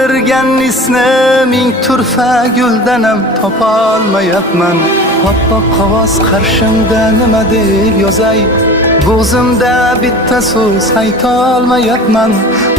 to'ldirgan isni ming turfa guldanam topolmayapman. Oppoq qog'oz qarshimda nima deb yozay, bo'zimda bitta so'z aytolmayapman.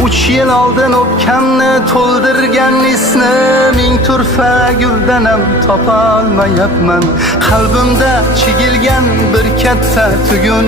3 yil oldin o'pkamni to'ldirgan isni ming turfa guldanam topolmayapman. Qalbimda chigilgan bir katta tugun,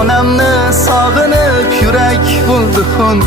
onamni sog'inib yurak bo'ldi xun.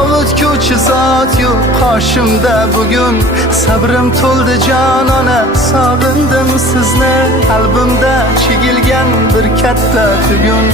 Ovutguvchi zot yo'q qoshimda bugun, sabrim to'ldi jon ona, sog'indim sizni. Qalbimda chigilgan bir katta tugun,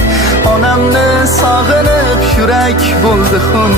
onamni sog'inib yurak bo'ldi xun.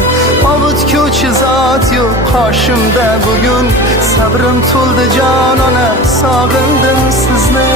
Ovutguvchi zot yo'q qoshimda bugun, sabrim to'ldi jon ona, sog'indim sizni.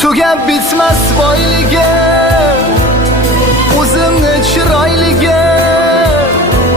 Tugab bitmas boyligi, o'zimni chiroyligi,